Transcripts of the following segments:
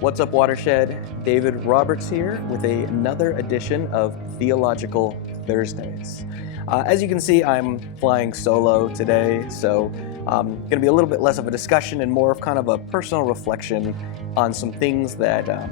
What's up, Watershed? David Roberts here with another edition of Theological Thursdays. As you can see, I'm flying solo today, so going to be a little bit less of a discussion and more of kind of a personal reflection on some things that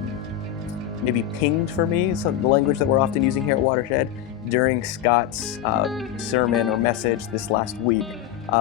maybe pinged for me, some the language that we're often using here at Watershed, during Scott's sermon or message this last week,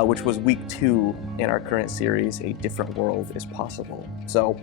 which was week 2 in our current series, A Different World is Possible. So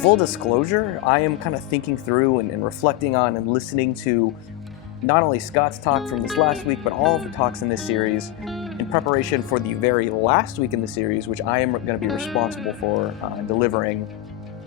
full disclosure, I am kind of thinking through and reflecting on and listening to not only Scott's talk from this last week, but all of the talks in this series in preparation for the very last week in the series, which I am going to be responsible for delivering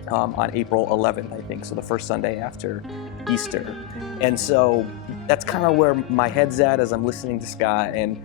on April 11th, I think, so the first Sunday after Easter. And so that's kind of where my head's at as I'm listening to Scott, and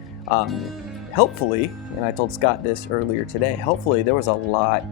hopefully, and I told Scott this earlier today, hopefully there was a lot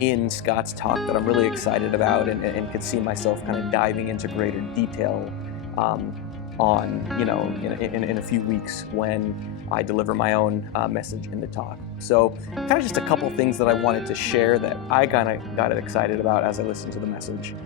in Scott's talk that I'm really excited about and could see myself kind of diving into greater detail on, in a few weeks when I deliver my own message in the talk. So kind of just a couple things that I wanted to share that I kind of got excited about as I listened to the message.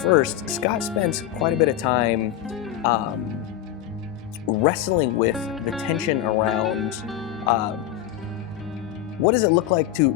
First, Scott spent quite a bit of time wrestling with the tension around what does it look like to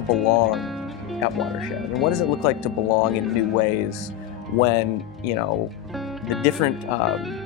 belong at Watershed, and what does it look like to belong in new ways when the different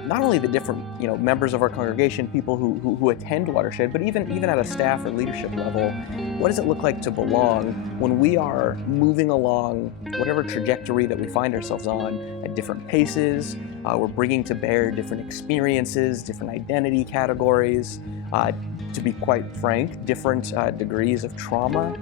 not only the different members of our congregation, people who attend Watershed, but even at a staff or leadership level, what does it look like to belong when we are moving along whatever trajectory that we find ourselves on at different paces? We're bringing to bear different experiences, different identity categories, to be quite frank, different degrees of trauma,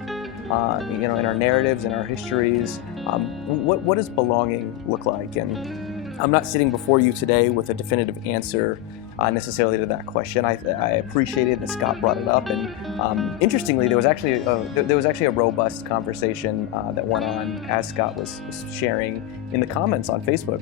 in our narratives, in our histories. What does belonging look like? And I'm not sitting before you today with a definitive answer necessarily to that question. I appreciated that Scott brought it up, and interestingly, there was actually a robust conversation that went on as Scott was sharing in the comments on Facebook,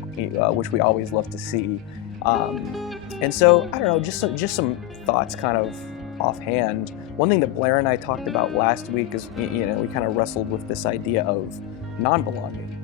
which we always love to see. And so I don't know, just some thoughts, kind of offhand. One thing that Blair and I talked about last week is we kind of wrestled with this idea of non-belonging,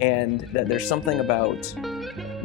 and that there's something about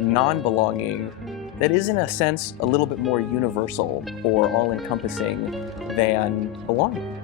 non-belonging that is, in a sense, a little bit more universal or all-encompassing than belonging.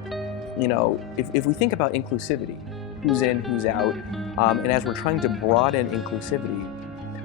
If we think about inclusivity, who's in, who's out, and as we're trying to broaden inclusivity,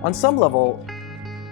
on some level,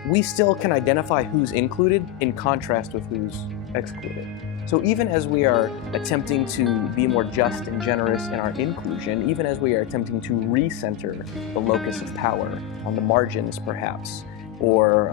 we still can identify who's included in contrast with who's excluded. So even as we are attempting to be more just and generous in our inclusion, even as we are attempting to recenter the locus of power on the margins, perhaps, or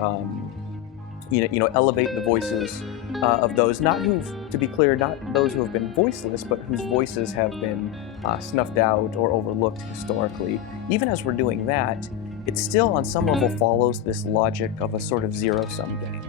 elevate the voices of those to be clear, not those who have been voiceless, but whose voices have been snuffed out or overlooked historically. Even as we're doing that, it still on some level follows this logic of a sort of zero-sum game.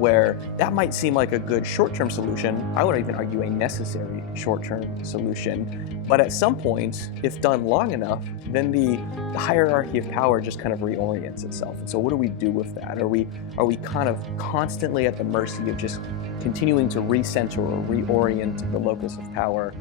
Where that might seem like a good short-term solution. I would even argue a necessary short-term solution. But at some point, if done long enough, then the hierarchy of power just kind of reorients itself. And so what do we do with that? Are we kind of constantly at the mercy of just continuing to recenter or reorient the locus of power,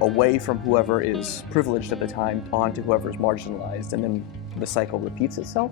away from whoever is privileged at the time onto whoever is marginalized, and then the cycle repeats itself?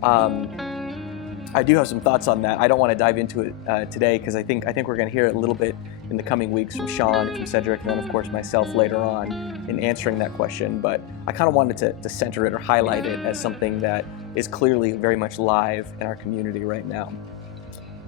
I do have some thoughts on that. I don't want to dive into it today, because I think we're going to hear it a little bit in the coming weeks from Sean, from Cedric, and then of course myself later on in answering that question. But I kind of wanted to center it or highlight it as something that is clearly very much live in our community right now.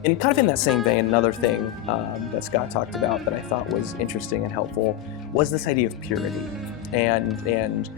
And kind of in that same vein, another thing that Scott talked about that I thought was interesting and helpful was this idea of purity. And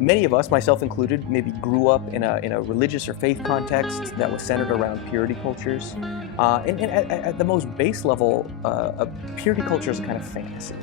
many of us, myself included, maybe grew up in a religious or faith context that was centered around purity cultures. And at the most base level, a purity culture is a kind of fantasy.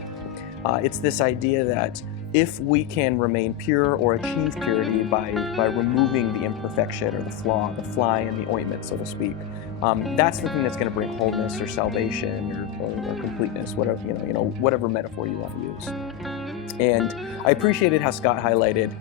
It's this idea that if we can remain pure or achieve purity by removing the imperfection or the flaw, the fly in the ointment, so to speak, that's the thing that's going to bring wholeness or salvation or completeness, whatever metaphor you want to use. And I appreciated how Scott highlighted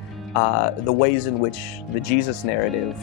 the ways in which the Jesus narrative,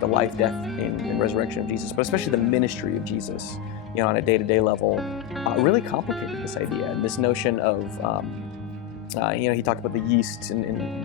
the life, death, and resurrection of Jesus, but especially the ministry of Jesus, on a day-to-day level, really complicated this idea and this notion of He talked about the yeast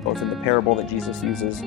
both in the parable that Jesus uses,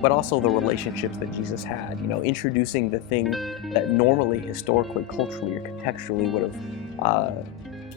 but also the relationships that Jesus had. Introducing the thing that normally, historically, culturally, or contextually would have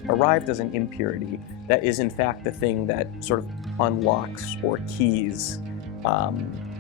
arrived as an impurity, that is in fact the thing that sort of unlocks or keys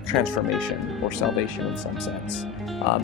transformation or salvation in some sense.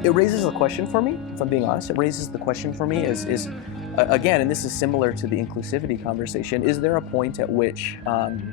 It raises a question for me, if I'm being honest. It raises the question for me is again, and this is similar to the inclusivity conversation, is there a point at which the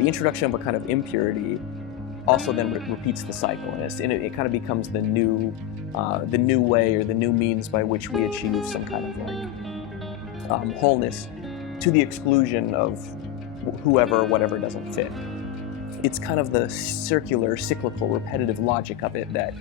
introduction of a kind of impurity also then repeats the cycle, and it kind of becomes the new way or the new means by which we achieve some kind of like wholeness to the exclusion of whoever or whatever doesn't fit. It's kind of the circular, cyclical, repetitive logic of it that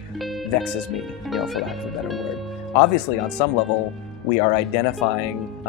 vexes me, for lack of a better word. Obviously, on some level, we are identifying.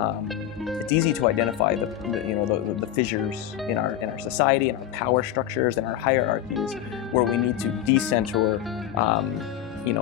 It's easy to identify the fissures in our society, in our power structures, in our hierarchies, where we need to decenter,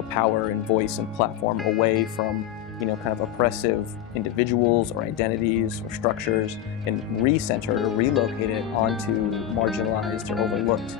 power and voice and platform away from kind of oppressive individuals or identities or structures, and recenter or relocate it onto marginalized or overlooked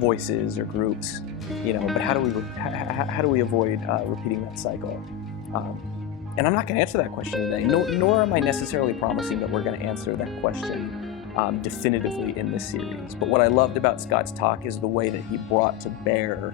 voices or groups. But how do we avoid repeating that cycle? And I'm not going to answer that question today, nor am I necessarily promising that we're going to answer that question definitively in this series. But what I loved about Scott's talk is the way that he brought to bear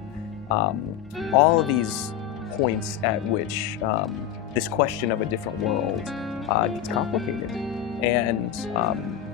all of these points at which this question of a different world gets complicated, and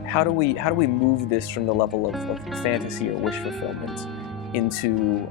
how do we move this from the level of fantasy or wish fulfillment into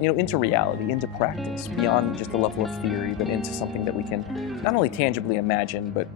into reality, into practice, beyond just the level of theory, but into something that we can not only tangibly imagine, but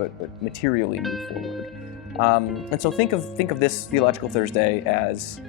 materially move forward. And so think of this Theological Thursday as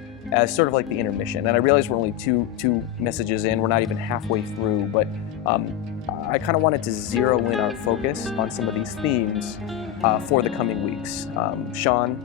sort of like the intermission. And I realize we're only two messages in, we're not even halfway through, but I kind of wanted to zero in our focus on some of these themes for the coming weeks. Sean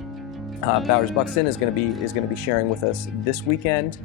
Bowers-Buxton is going to be sharing with us this weekend.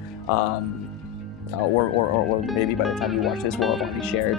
Or maybe by the time you watch this, we'll have already shared.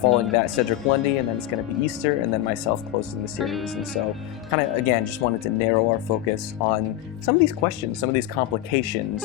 Following that, Cedric Lundy, and then it's going to be Easter, and then myself closing the series. And so, kind of, again, just wanted to narrow our focus on some of these questions, some of these complications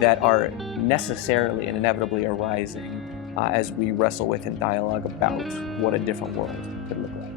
that are necessarily and inevitably arising as we wrestle with and dialogue about what a different world could look like.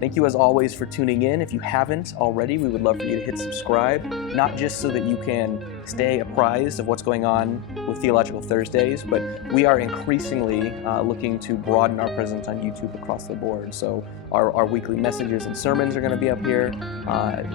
Thank you as always for tuning in. If you haven't already, we would love for you to hit subscribe, not just so that you can stay apprised of what's going on with Theological Thursdays, but we are increasingly looking to broaden our presence on YouTube across the board. So our weekly messages and sermons are going to be up here,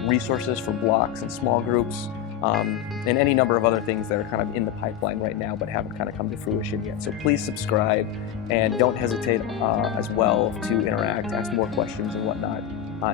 resources for blocks and small groups, and any number of other things that are kind of in the pipeline right now but haven't kind of come to fruition yet. So please subscribe, and don't hesitate as well to interact, ask more questions and whatnot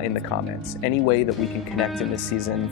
in the comments. Any way that we can connect in this season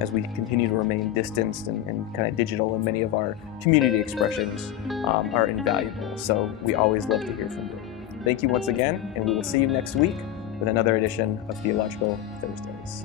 as we continue to remain distanced and kind of digital in many of our community expressions are invaluable. So we always love to hear from you. Thank you once again, and we will see you next week with another edition of Theological Thursdays.